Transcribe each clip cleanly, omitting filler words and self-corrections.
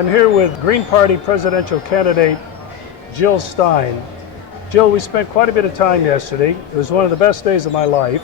I'm here with Green Party presidential candidate Jill Stein. Jill, we spent quite a bit of time yesterday. It was one of the best days of my life.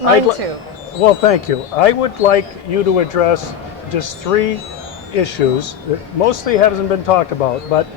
Mine too. Well, thank you. I would like you to address just three issues that mostly hasn't been talked about, but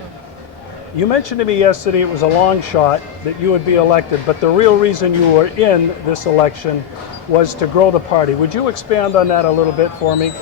you mentioned to me yesterday it was a long shot that you would be elected, but the real reason you were in this election was to grow the party. Would you expand on that a little bit for me?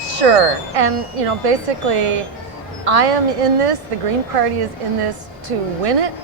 Sure. And, basically, I am in this, the Green Party is in this to win it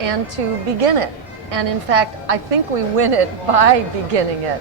and to begin it. And in fact, I think we win it by beginning it.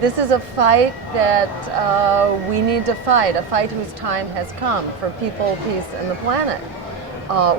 This is a fight that we need to fight, a fight whose time has come for people, peace, and the planet.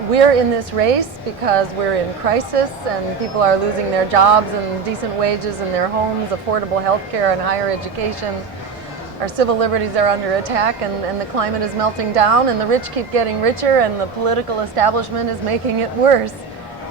We're in this race because we're in crisis and people are losing their jobs and decent wages in their homes, affordable health care and higher education. Our civil liberties are under attack and the climate is melting down and the rich keep getting richer and the political establishment is making it worse,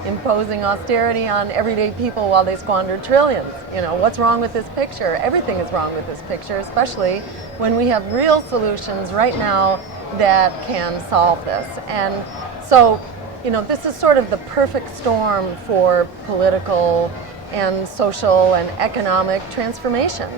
imposing austerity on everyday people while they squander trillions. What's wrong with this picture? Everything is wrong with this picture, especially when we have real solutions right now that can solve this. And so, this is sort of the perfect storm for political and social and economic transformation.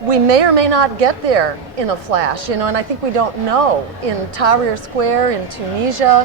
We may or may not get there in a flash, and I think we don't know. In Tahrir Square in Tunisia,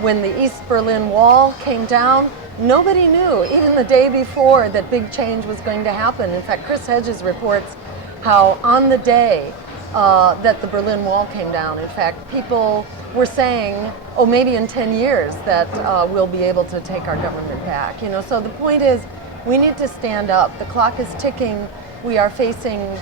when the East Berlin Wall came down, nobody knew, even the day before, that big change was going to happen. In fact, Chris Hedges reports how on the day that the Berlin Wall came down, in fact, people were saying, oh, maybe in 10 years that we'll be able to take our government back. So the point is, we need to stand up. The clock is ticking. We are facing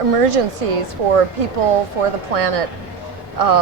emergencies for people, for the planet,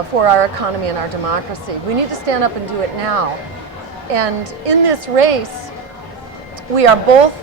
for our economy and our democracy. We need to stand up and do it now. And in this race, we are both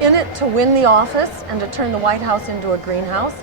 in it to win the office and to turn the White House into a greenhouse.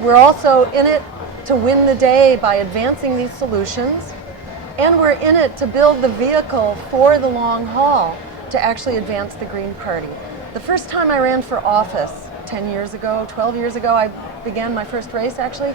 We're also in it to win the day by advancing these solutions. And we're in it to build the vehicle for the long haul to actually advance the Green Party. The first time I ran for office, 10 years ago, 12 years ago, I began my first race actually.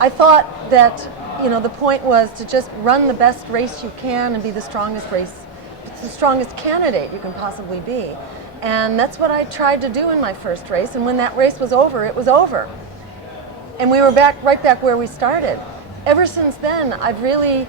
I thought that, the point was to just run the best race you can and be the strongest candidate you can possibly be. And that's what I tried to do in my first race. And when that race was over, it was over. And we were right back where we started. Ever since then, I've really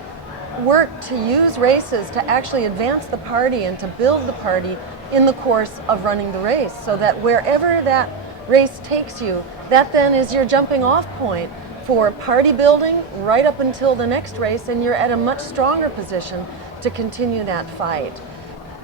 worked to use races to actually advance the party and to build the party in the course of running the race, so that wherever that race takes you, that then is your jumping off point for party building right up until the next race, and you're at a much stronger position to continue that fight.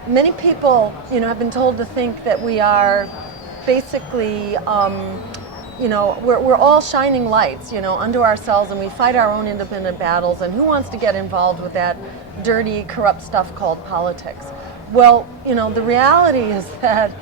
Many people, have been told to think that we are basically, we're all shining lights, unto ourselves, and we fight our own independent battles, and who wants to get involved with that dirty, corrupt stuff called politics? Well, the reality is that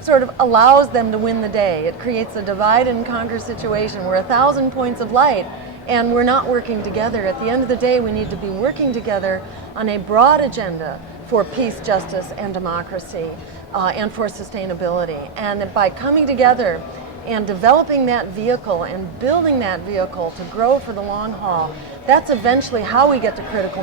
sort of allows them to win the day. It creates a divide and conquer situation where 1,000 points of light and we're not working together. At the end of the day, we need to be working together on a broad agenda for peace, justice, and democracy, and for sustainability. And by coming together and developing that vehicle and building that vehicle to grow for the long haul, that's eventually how we get to critical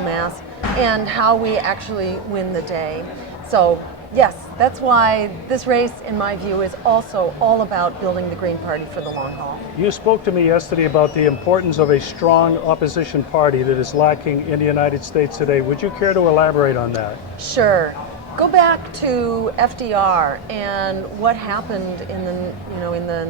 mass and how we actually win the day. So yes, that's why this race, in my view, is also all about building the Green Party for the long haul. You spoke to me yesterday about the importance of a strong opposition party that is lacking in the United States today. Would you care to elaborate on that? Sure. Go back to FDR and what happened in the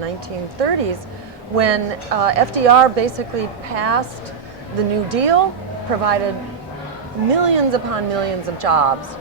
1930s when FDR basically passed the New Deal, provided millions upon millions of jobs,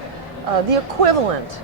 the equivalent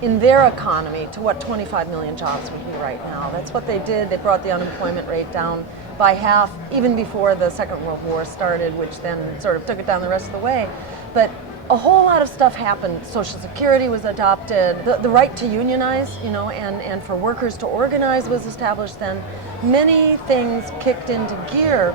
in their economy to what 25 million jobs would be right now. That's what they did. They brought the unemployment rate down by half, even before the Second World War started, which then sort of took it down the rest of the way. But a whole lot of stuff happened. Social Security was adopted. The right to unionize, and for workers to organize was established then. Many things kicked into gear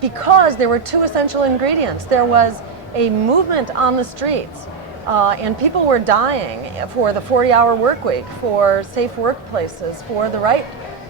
because there were two essential ingredients. There was a movement on the streets, and people were dying for the 40-hour work week, for safe workplaces, for the right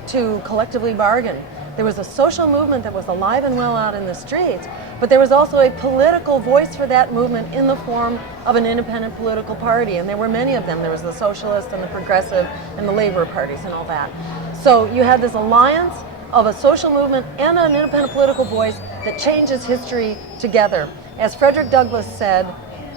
to collectively bargain. There was a social movement that was alive and well out in the streets, but there was also a political voice for that movement in the form of an independent political party, and there were many of them. There was the Socialist and the Progressive and the Labor parties and all that. So you had this alliance of a social movement and an independent political voice that changes history together. As Frederick Douglass said,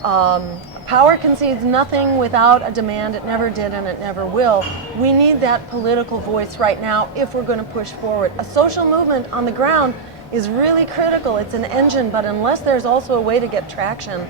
power concedes nothing without a demand. It never did and it never will. We need that political voice right now if we're going to push forward. A social movement on the ground is really critical. It's an engine, but unless there's also a way to get traction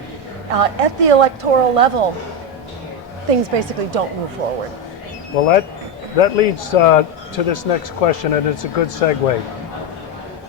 at the electoral level, things basically don't move forward. Well, that leads to this next question, and it's a good segue.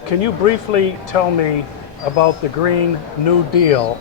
Can you briefly tell me about the Green New Deal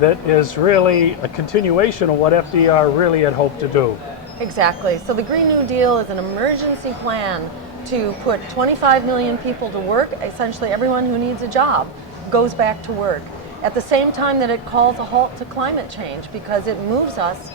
that is really a continuation of what FDR really had hoped to do? Exactly. So the Green New Deal is an emergency plan to put 25 million people to work. Essentially everyone who needs a job goes back to work. At the same time that it calls a halt to climate change, because it moves us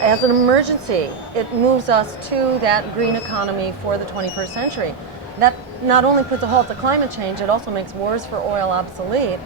as an emergency. It moves us to that green economy for the 21st century. That not only puts a halt to climate change, it also makes wars for oil obsolete.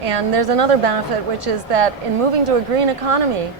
And there's another benefit, which is that in moving to a green economy,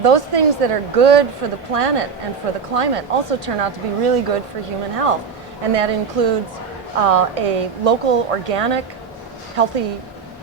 those things that are good for the planet and for the climate also turn out to be really good for human health. And that includes a local, organic, healthy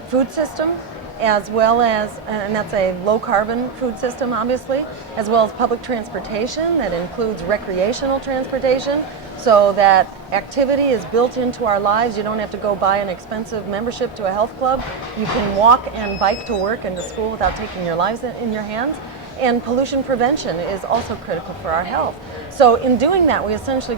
food system, as well as, and that's a low carbon food system obviously, as well as public transportation that includes recreational transportation, so that activity is built into our lives. You don't have to go buy an expensive membership to a health club. You can walk and bike to work and to school without taking your lives in your hands. And pollution prevention is also critical for our health. So in doing that, we essentially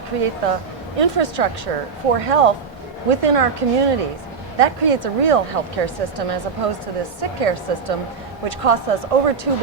create the infrastructure for health within our communities. That creates a real healthcare system as opposed to this sick care system, which costs us over $2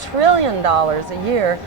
trillion a year,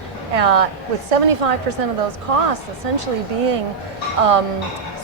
with 75% of those costs essentially being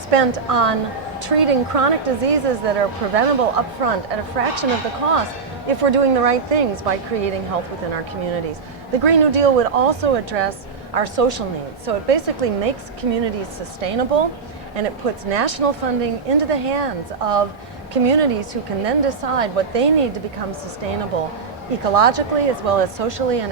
spent on treating chronic diseases that are preventable up front at a fraction of the cost if we're doing the right things by creating health within our communities. The Green New Deal would also address our social needs. So it basically makes communities sustainable, and it puts national funding into the hands of communities who can then decide what they need to become sustainable ecologically as well as socially and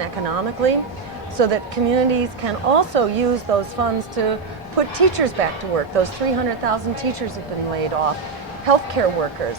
economically, so that communities can also use those funds to put teachers back to work. Those 300,000 teachers have been laid off, healthcare workers,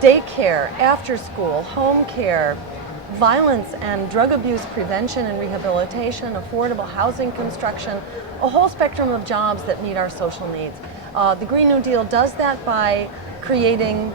daycare, after school, home care, violence and drug abuse prevention and rehabilitation, affordable housing construction, a whole spectrum of jobs that meet our social needs. The Green New Deal does that by creating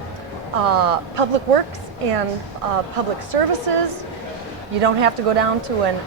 public works and public services. You don't have to go down to an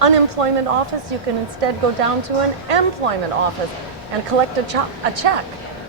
unemployment office. You can instead go down to an employment office and collect a check,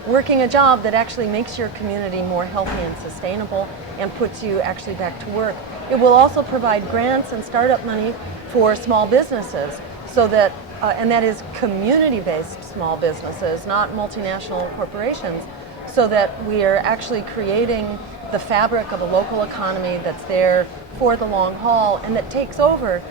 working a job that actually makes your community more healthy and sustainable and puts you actually back to work. It will also provide grants and startup money for small businesses, so that, and that is community-based small businesses, not multinational corporations, so that we are actually creating the fabric of a local economy that's there for the long haul and that takes over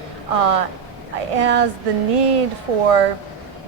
as the need for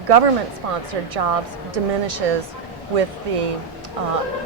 government-sponsored jobs diminishes with the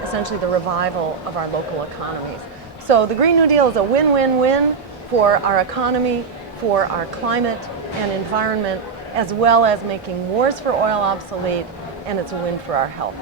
essentially the revival of our local economies. So the Green New Deal is a win-win-win for our economy, for our climate and environment, as well as making wars for oil obsolete, and it's a win for our health.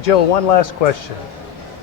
Jill, one last question.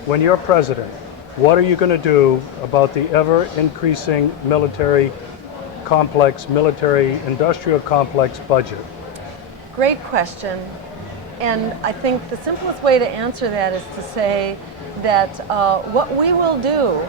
When you're president, what are you going to do about the ever-increasing military industrial complex budget? Great question. And I think the simplest way to answer that is to say that what we will do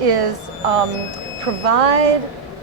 is provide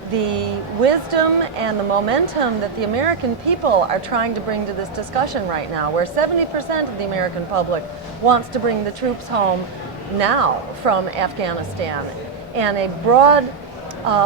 the wisdom and the momentum that the American people are trying to bring to this discussion right now, where 70% of the American public wants to bring the troops home now from Afghanistan. And a broad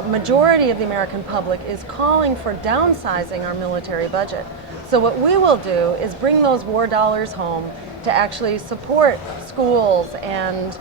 majority of the American public is calling for downsizing our military budget. So what we will do is bring those war dollars home to actually support schools and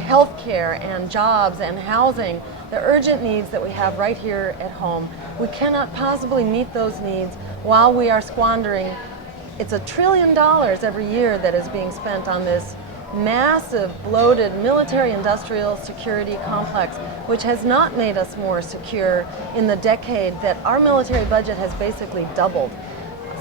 health care and jobs and housing, the urgent needs that we have right here at home. We cannot possibly meet those needs while we are squandering It's $1 trillion every year that is being spent on this massive, bloated military-industrial security complex, which has not made us more secure in the decade that our military budget has basically doubled.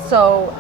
So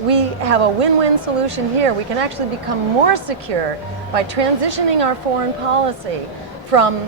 we have a win-win solution here. We can actually become more secure by transitioning our foreign policy from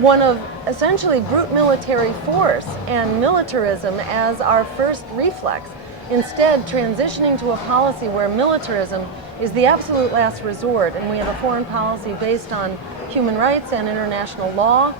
one of essentially brute military force and militarism as our first reflex. Instead, transitioning to a policy where militarism is the absolute last resort, and we have a foreign policy based on human rights and international law,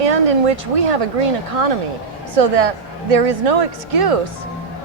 and in which we have a green economy, so that there is no excuse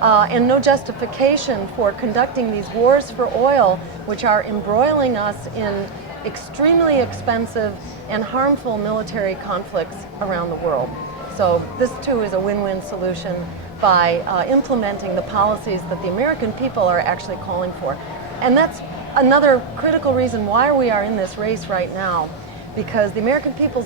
and no justification for conducting these wars for oil, which are embroiling us in extremely expensive and harmful military conflicts around the world. So this too is a win-win solution by implementing the policies that the American people are actually calling for. And that's another critical reason why we are in this race right now, because the American people's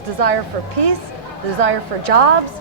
desire for peace, desire for jobs,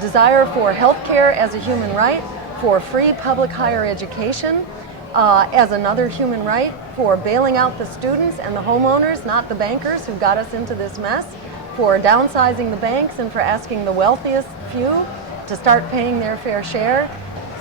desire for health care as a human right, for free public higher education as another human right, for bailing out the students and the homeowners, not the bankers who got us into this mess, for downsizing the banks and for asking the wealthiest few to start paying their fair share.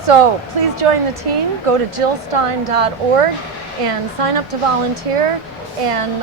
So please join the team. Go to jillstein.org and sign up to volunteer, and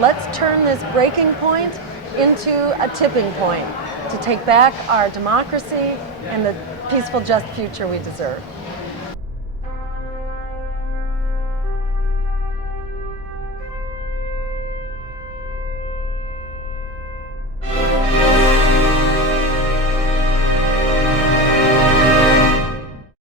let's turn this breaking point into a tipping point to take back our democracy and the peaceful, just future we deserve.